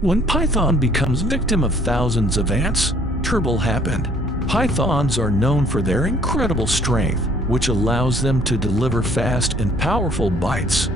When Python becomes victim of thousands of ants, trouble happened. Pythons are known for their incredible strength, which allows them to deliver fast and powerful bites,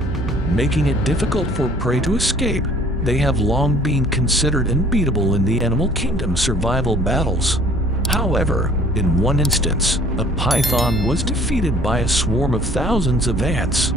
making it difficult for prey to escape. They have long been considered unbeatable in the animal kingdom survival battles. However, in one instance, a python was defeated by a swarm of thousands of ants.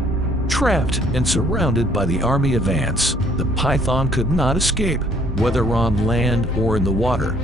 Trapped and surrounded by the army of ants, the python could not escape, whether on land or in the water.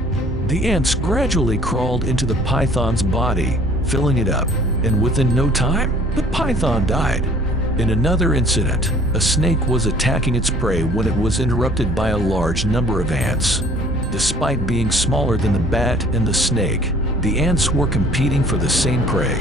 The ants gradually crawled into the python's body, filling it up, and within no time, the python died. In another incident, a snake was attacking its prey when it was interrupted by a large number of ants. Despite being smaller than the bat and the snake, the ants were competing for the same prey.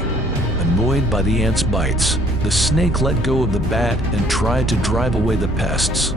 Annoyed by the ants' bites, the snake let go of the bat and tried to drive away the pests.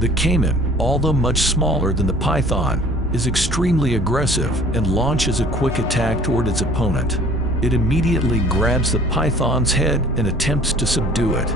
The caiman, although much smaller than the python, is extremely aggressive and launches a quick attack toward its opponent. It immediately grabs the python's head and attempts to subdue it.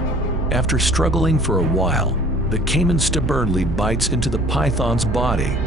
After struggling for a while, the caiman stubbornly bites into the python's body.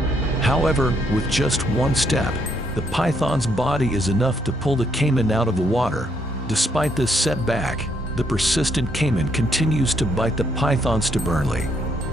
However, with just one step, the python's body is enough to pull the caiman out of the water. Despite this setback, the persistent caiman continues to bite the python stubbornly.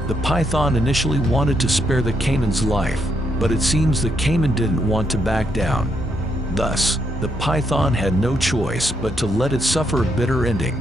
The python initially wanted to spare the caiman's life, but it seems the caiman didn't want to back down. Thus, the python had no choice but to let it suffer a bitter ending.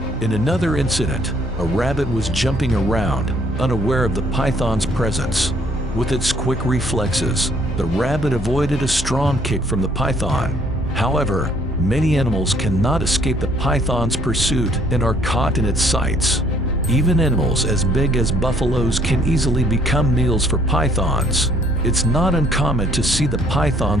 In another incident, a rabbit was jumping around, unaware of the python's presence. With its quick reflexes, the rabbit avoided a strong kick from the python. However, many animals cannot escape the python's pursuit and are caught in its sights. Even animals as big as buffaloes can easily become meals for pythons. It's not uncommon to see the python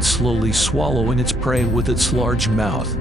slowly swallowing its prey with its large mouth.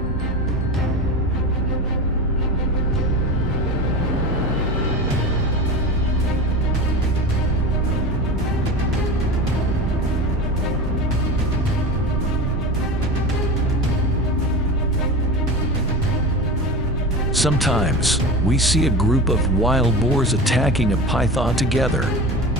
Sometimes, we see a group of wild boars attacking a python together.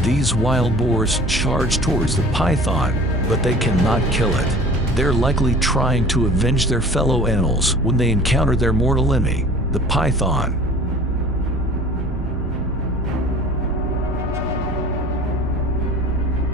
These wild boars charge towards the python, but they cannot kill it. They're likely trying to avenge their fellow animals when they encounter their mortal enemy, the python.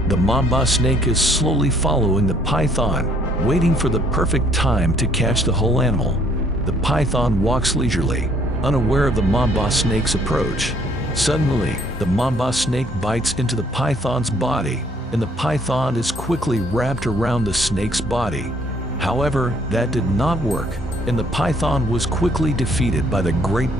The mamba snake is slowly following the python, waiting for the perfect time to catch the whole animal. The python walks leisurely, unaware of the mamba snake's approach. Suddenly, the mamba snake bites into the python's body, and the python is quickly wrapped around the snake's body. However, that did not work, and the python was quickly defeated by the great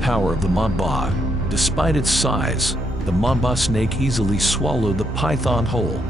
power of the mamba. Despite its size, the mamba snake easily swallowed the python whole.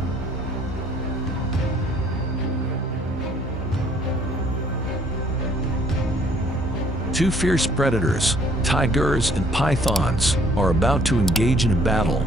Two fierce predators, tigers and pythons, are about to engage in a battle.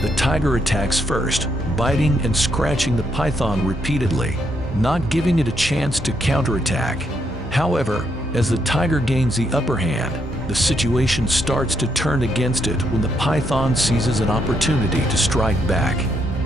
The tiger attacks first, biting and scratching the python repeatedly, not giving it a chance to counterattack. However, as the tiger gains the upper hand, the situation starts to turn against it when the python seizes an opportunity to strike back.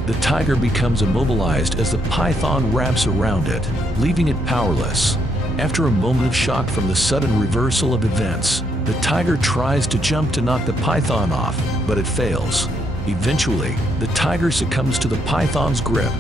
The tiger becomes immobilized as the python wraps around it, leaving it powerless. After a moment of shock from the sudden reversal of events, the tiger tries to jump to knock the python off, but it fails. Eventually, the tiger succumbs to the python's grip.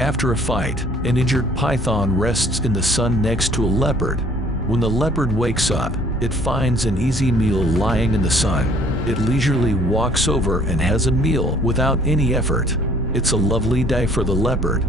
After a fight, an injured python rests in the sun next to a leopard. When the leopard wakes up, it finds an easy meal lying in the sun. It leisurely walks over and has a meal without any effort. It's a lovely day for the leopard.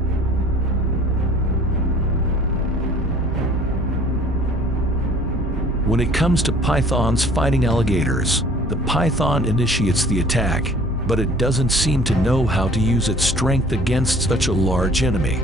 When it comes to pythons fighting alligators, the python initiates the attack, but it doesn't seem to know how to use its strength against such a large enemy.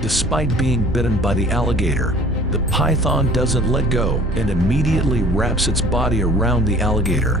Despite being bitten by the alligator, the python doesn't let go and immediately wraps its body around the alligator.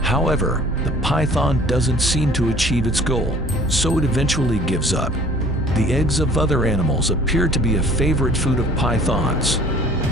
However, the python doesn't seem to achieve its goal, so it eventually gives up. The eggs of other animals appear to be a favorite food of pythons.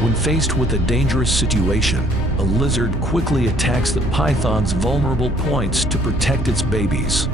When faced with a dangerous situation, a lizard quickly attacks the python's vulnerable points to protect its babies.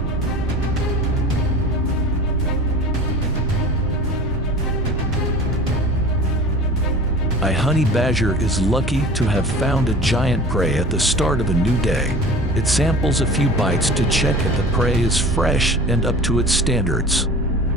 A honey badger is lucky to have found a giant prey at the start of a new day. It samples a few bites to check if the prey is fresh and up to its standards.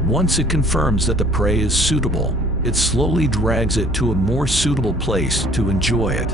Once it confirms that the prey is suitable, it slowly drags it to a more suitable place to enjoy it.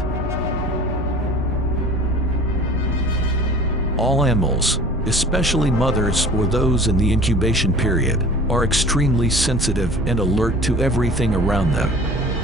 All animals, especially mothers or those in the incubation period, are extremely sensitive and alert to everything around them.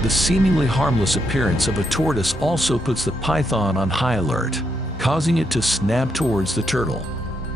The seemingly harmless appearance of a tortoise also puts the python on high alert, causing it to snap towards the turtle.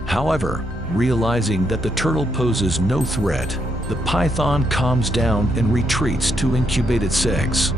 However, realizing that the turtle poses no threat, the python calms down and retreats to incubate its eggs.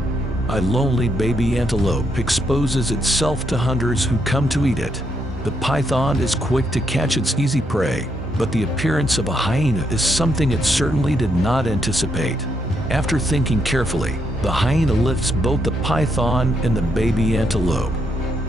A lonely baby antelope exposes itself to hunters who come to eat it. The python is quick to catch its easy prey, but the appearance of a hyena is something it certainly did not anticipate. After thinking carefully, the hyena lifts both the python and the baby antelope.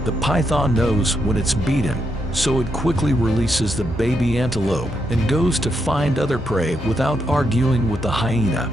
The python knows when it's beaten, so it quickly releases the baby antelope and goes to find other prey without arguing with the hyena.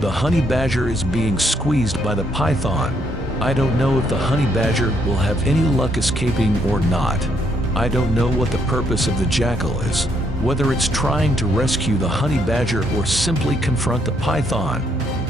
The honey badger is being squeezed by the python. I don't know if the honey badger will have any luck escaping or not. I don't know what the purpose of the jackal is, whether it's trying to rescue the honey badger or simply confront the python.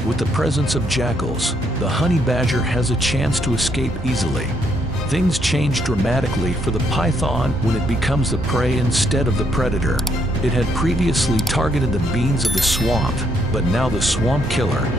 With the presence of jackals, the honey badger has a chance to escape easily. Things change dramatically for the python when it becomes the prey instead of the predator. It had previously targeted the beans of the swamp, but now the swamp killer.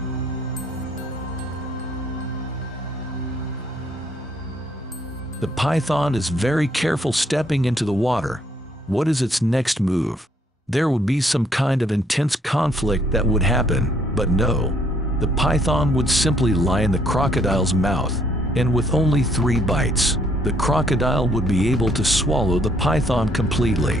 The python is very careful stepping into the water. What is its next move? There would be some kind of intense conflict that would happen, but no. The python would simply lie in the crocodile's mouth, and with only 3 bites, the crocodile would be able to swallow the python completely.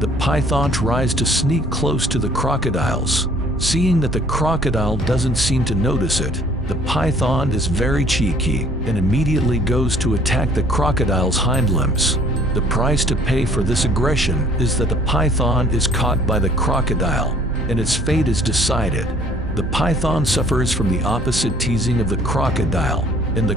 The python tries to sneak close to the crocodiles. Seeing that the crocodile doesn't seem to notice it, the python is very cheeky and immediately goes to attack the crocodile's hind limbs. The price to pay for this aggression is that the python is caught by the crocodile, and its fate is decided. The python suffers from the opposite teasing of the crocodile, and the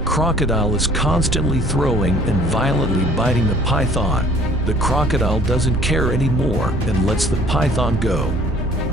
crocodile is constantly throwing and violently biting the python. The crocodile doesn't care anymore and lets the python go.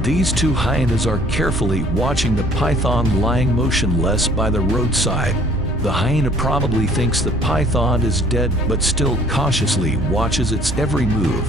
These 2 hyenas are carefully watching the python lying motionless by the roadside. The hyena probably thinks the python is dead but still cautiously watches its every move.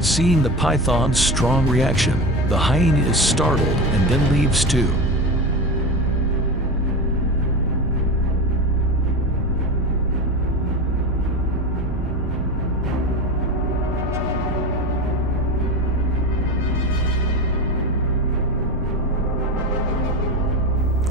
Seeing the python's strong reaction, the hyena is startled and then leaves too.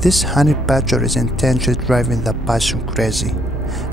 This honey badger is intentionally driving the bison crazy.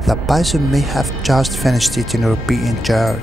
The bison may have just finished eating or be injured,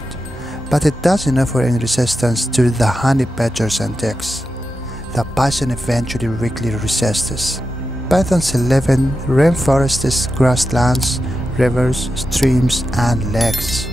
but it doesn't offer any resistance to the honey badger's antics. The bison eventually weakly resists. Pythons live in rainforests, grasslands, rivers, streams, and lakes.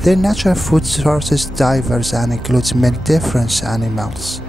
Their natural food source is diverse and includes many different animals.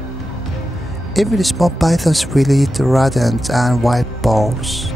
Even small pythons will eat rodents and wild boars.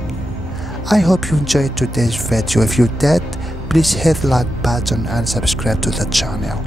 I hope you enjoyed today's video. If you did, please hit the like button and subscribe to the channel.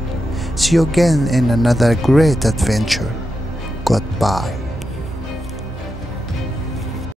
See you again in another great adventure. Goodbye.